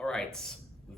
All right,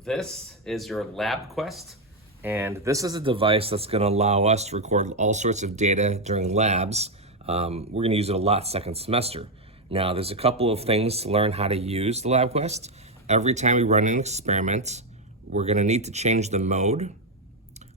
this is your Lab Quest, and this is a device that's going to allow us to record all sorts of data during labs. We're going to use it a lot second semester. Now, there's a couple of things to learn how to use the Lab Quest. Every time we run an experiment, we're going to need to change the mode.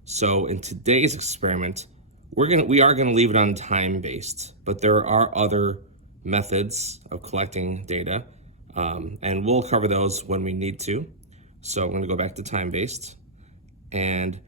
So in today's experiment, we are going to leave it on time-based, but there are other methods of collecting data. And we'll cover those when we need to. So I'm going to go back to time-based. And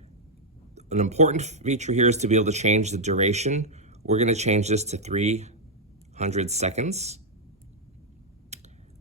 an important feature here is to be able to change the duration. We're going to change this to 300 seconds.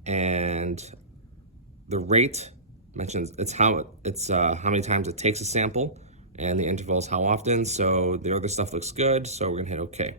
And the rate mentions it's how many times it takes a sample, and the interval is how often. So the other stuff looks good, so we're going to hit OK.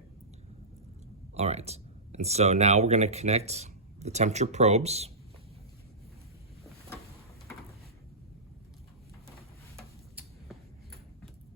All right, and so now we're going to connect the temperature probes.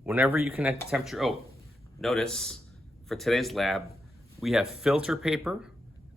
Whenever you connect the temperature, notice for today's lab, we have filter paper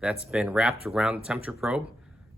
that's been wrapped around the temperature probe,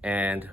and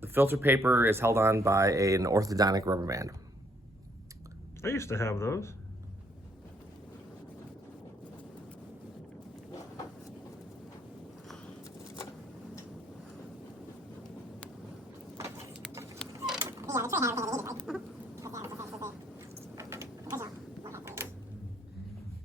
the filter paper is held on by an orthodontic rubber band. I used to have those.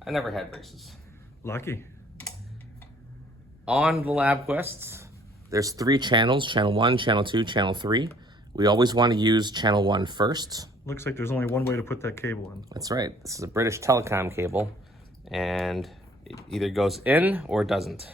I never had braces. Lucky. On the Lab Quest, there's 3 channels, channel 1, channel 2, channel 3. We always want to use channel 1 first. Looks like there's only one way to put that cable in. That's right. This is a British telecom cable, and it either goes in or doesn't.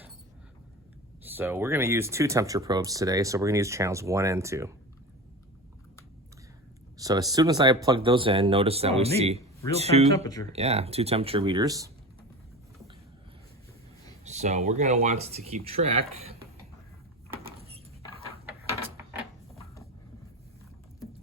So we're going to use 2 temperature probes today, so we're going to use channels 1 and 2. So as soon as I plug those in, notice that we see real-time temperature. Yeah, 2 temperature readers. So we're going to want to keep track.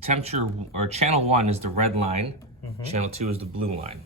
Temperature, or channel 1 is the red line, channel 2 is the blue line.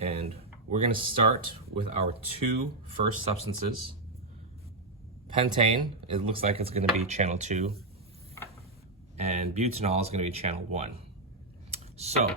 And we're going to start with our 2 first substances. Pentane, it looks like it's going to be channel 2. And butanol is going to be channel 1. So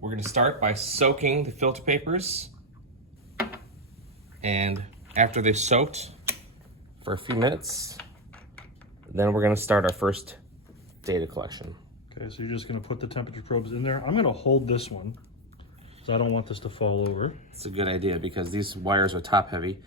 we're going to start by soaking the filter papers. And after they've soaked for a few minutes, then we're going to start our first data collection. Okay, so you're just going to put the temperature probes in there. I'm going to hold this one, because I don't want this to fall over. It's a good idea because these wires are top heavy.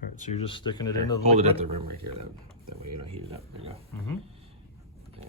All right, so you're just sticking it into the Hold liquid. it at the rim right here. That way you don't heat it up. There you go.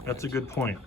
That's a good point.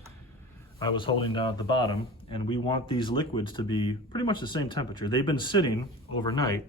I was holding down at the bottom, and we want these liquids to be pretty much the same temperature. They've been sitting overnight.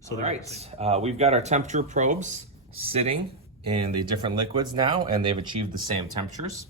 So All right, we've got our temperature probes sitting in the different liquids now, and they've achieved the same temperatures.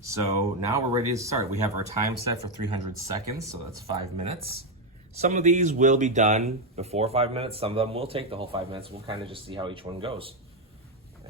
So now we're ready to start. We have our time set for 300 seconds, so that's 5 minutes. Some of these will be done before 5 minutes. Some of them will take the whole 5 minutes. We'll kind of just see how each one goes.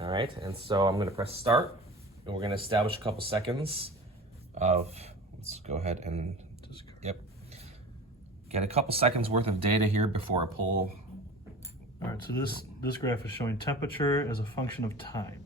All right, and so I'm gonna press start, and we're gonna establish a couple seconds of, let's go ahead and, get a couple seconds worth of data here before I pull. All right, so this graph is showing temperature as a function of time.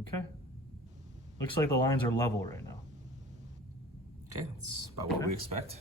Okay. Looks like the lines are level right now. Okay, that's about what we expect.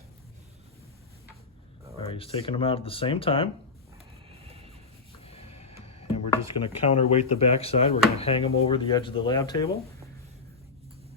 All right, he's taking them out at the same time. And we're just gonna counterweight the backside. We're gonna hang them over the edge of the lab table.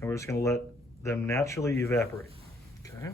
And we're just gonna let them naturally evaporate. Okay.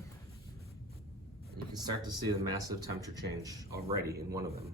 You can start to see the massive temperature change already in one of them.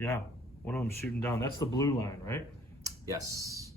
Yeah, one of them's shooting down. That's the blue line, right? Yes.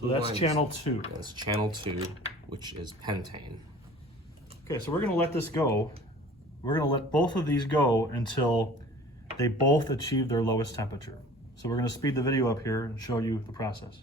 So that's channel 2. That's channel 2, which is pentane. Okay, so we're gonna let this go. We're gonna let both of these go until they both achieve their lowest temperature. So we're gonna speed the video up here and show you the process.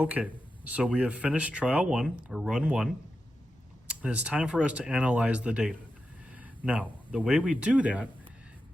Okay, so we have finished trial 1, or run 1, and it's time for us to analyze the data. Now, the way we do that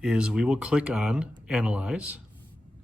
is we will click on Analyze,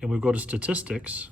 and we go to Statistics,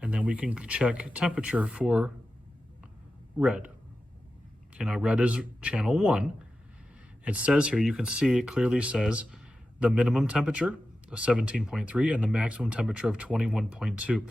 and then we can check temperature for red. Okay, now red is channel 1. It says here, you can see it clearly says the minimum temperature of 17.3 and the maximum temperature of 21.2.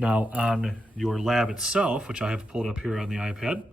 Now on your lab itself, which I have pulled up here on the iPad,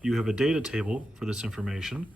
you have a data table for this information,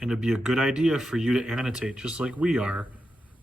and it'd be a good idea for you to annotate, just like we are,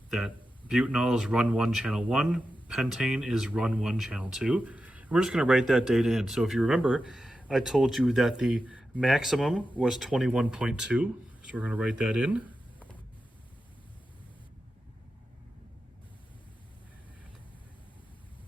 that butanol is run 1 channel 1, pentane is run 1 channel 2. And we're just going to write that data in. So if you remember, I told you that the maximum was 21.2, so we're going to write that in.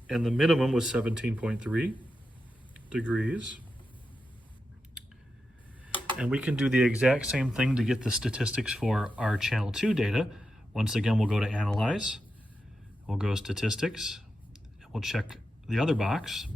And the minimum was 17.3 degrees. And we can do the exact same thing to get the statistics for our channel 2 data. Once again, we'll go to Analyze, we'll go Statistics, and we'll check the other box.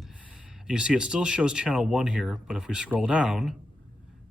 And you see it still shows channel 1 here, but if we scroll down,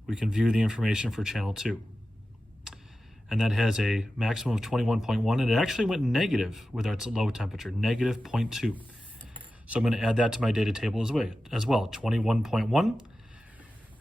we can view the information for channel 2. And that has a maximum of 21.1, and it actually went negative with its low temperature, negative 0.2. So I'm going to add that to my data table as well, 21.1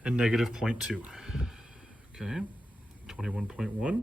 and negative 0.2. Okay, 21.1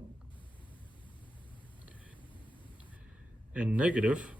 and negative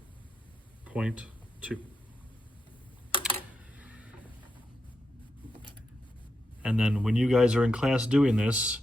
0.2. And then when you guys are in class doing this,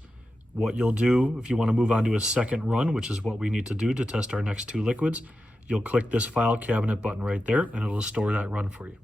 what you'll do if you want to move on to a second run, which is what we need to do to test our next 2 liquids, you'll click this file cabinet button right there, and it'll store that run for you.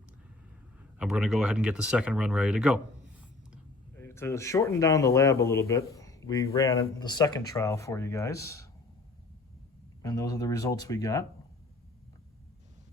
And we're going to go ahead and get the second run ready to go. To shorten down the lab a little bit, we ran the second trial for you guys. And those are the results we got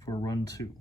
for run 2.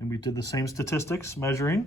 And we did the same statistics, measuring.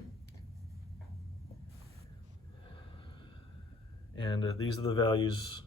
And these are the values.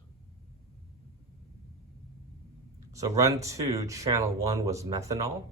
So run 2, channel 1 was methanol,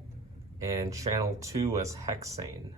and channel 2 was hexane.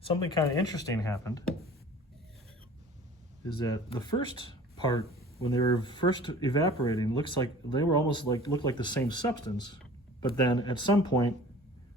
Something kind of interesting happened, is that the first part, when they were first evaporating, looks like they were almost looked like the same substance, but then at some point,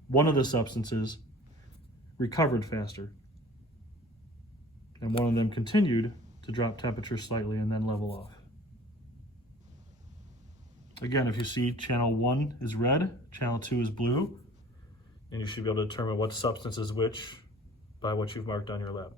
one of the substances recovered faster, and one of them continued to drop temperature slightly and then level off. Again, if you see channel 1 is red, channel 2 is blue, and you should be able to determine what substance is which by what you've marked on your lab.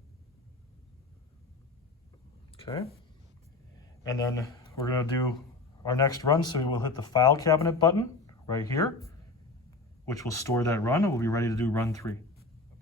Okay. And then we're going to do our next run, so we will hit the file cabinet button right here, which will store that run, and we'll be ready to do run 3.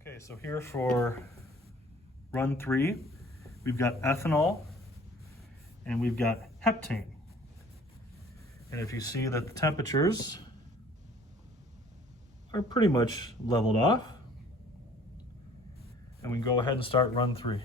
Okay, so here for run 3, we've got ethanol and we've got heptane. And if you see that the temperatures are pretty much leveled off, and we can go ahead and start run 3.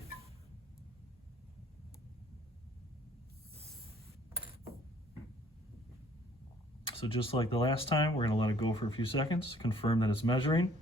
So just like the last time, we're going to let it go for a few seconds, confirm that it's measuring.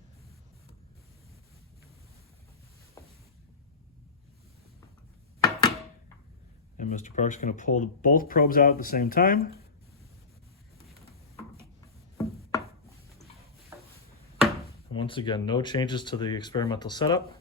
And Mr. Park's going to pull both probes out at the same time. And once again, no changes to the experimental setup.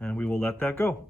And we will let that go.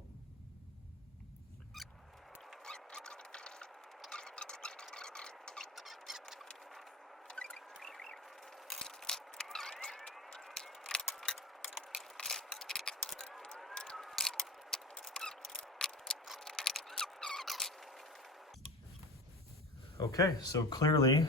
Okay, so clearly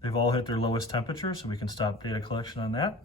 they've all hit their lowest temperature, so we can stop data collection on that.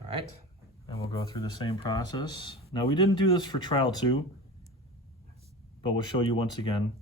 All right. And we'll go through the same process. Now, we didn't do this for trial 2, but we'll show you once again,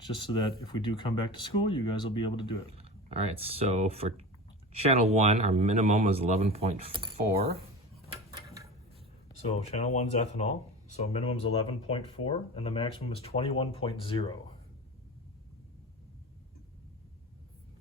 just so that if we do come back to school, you guys will be able to do it. All right, so for channel 1, our minimum was 11.4. So channel 1's ethanol, so minimum is 11.4 and the maximum is 21.0.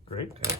Great. Okay.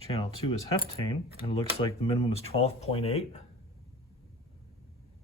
Channel 2 is heptane, and it looks like the minimum is 12.8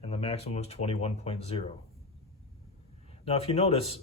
and the maximum is 21.0. Now, if you notice,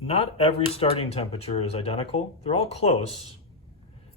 not every starting temperature is identical. They're all close,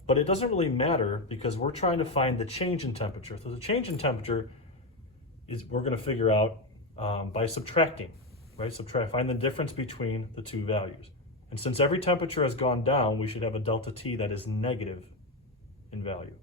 but it doesn't really matter because we're trying to find the change in temperature. So the change in temperature is we're going to figure out by subtracting, right? Find the difference between the two values. And since every temperature has gone down, we should have a delta T that is negative in value.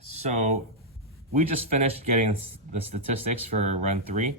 So we just finished getting the statistics for run 3,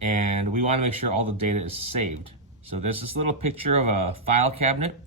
and we want to make sure all the data is saved. So there's this little picture of a file cabinet.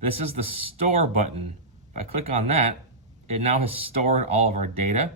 This is the store button. If I click on that, it now has stored all of our data.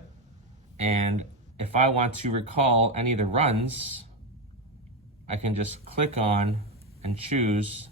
And if I want to recall any of the runs, I can just click on and choose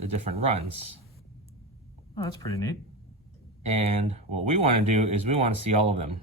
the different runs. Oh, that's pretty neat. And what we want to do is we want to see all of them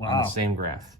on the same graph.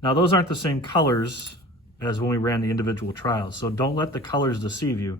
Now those aren't the same colors as when we ran the individual trials, so don't let the colors deceive you.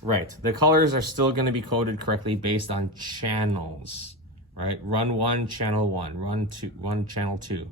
Right, the colors are still going to be coded correctly based on channels, right? Run 1, channel 1, run 2, run channel 2,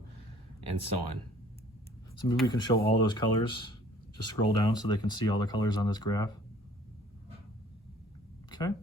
and so on. So maybe we can show all those colors. Just scroll down so they can see all the colors on this graph. Okay.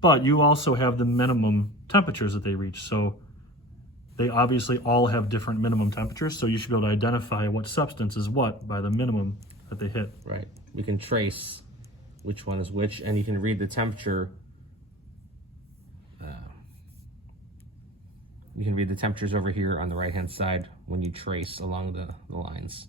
But you also have the minimum temperatures that they reach. So they obviously all have different minimum temperatures. So you should be able to identify what substance is what by the minimum that they hit. Right. We can trace which one is which, and you can read the temperature. You can read the temperatures over here on the right-hand side when you trace along the lines.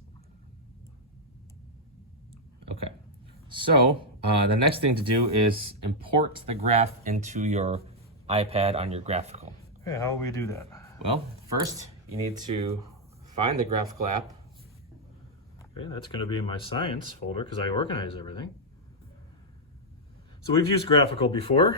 Okay. So the next thing to do is import the graph into your iPad on your graphical. Okay, how will we do that? Well, first you need to find the graphical app. Okay, that's going to be in my science folder because I organize everything. So we've used graphical before.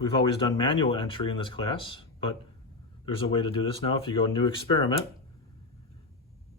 We've always done manual entry in this class, but there's a way to do this now. If you go new experiment,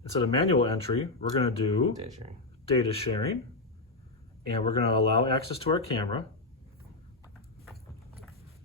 instead of manual entry, we're going to do data sharing. And we're going to allow access to our camera.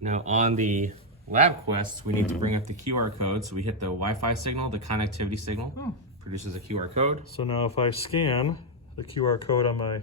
Now on the lab quest, we need to bring up the QR code. So we hit the Wi-Fi signal, the connectivity signal, produces a QR code. So now if I scan the QR code on my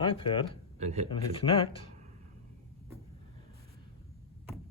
iPad and hit connect,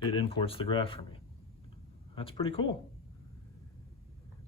it imports the graph for me. That's pretty cool.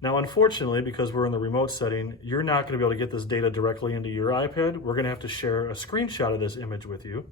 Now, unfortunately, because we're in the remote setting, you're not going to be able to get this data directly into your iPad. We're going to have to share a screenshot of this image with you.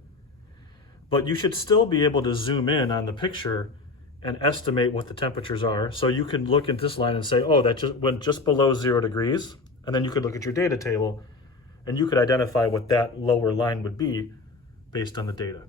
But you should still be able to zoom in on the picture and estimate what the temperatures are. So you can look at this line and say, oh, that just went just below 0 degrees. And then you could look at your data table and you could identify what that lower line would be based on the data.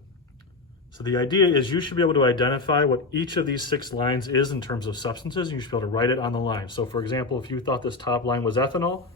So the idea is you should be able to identify what each of these 6 lines is in terms of substances, and you should be able to write it on the line. So for example, if you thought this top line was ethanol,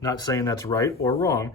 not saying that's right or wrong,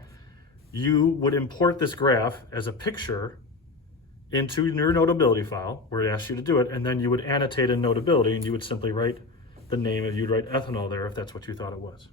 you would import this graph as a picture into your notability file where it asks you to do it, and then you would annotate in notability and you would simply write the name, and you'd write ethanol there if that's what you thought it was.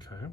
Okay.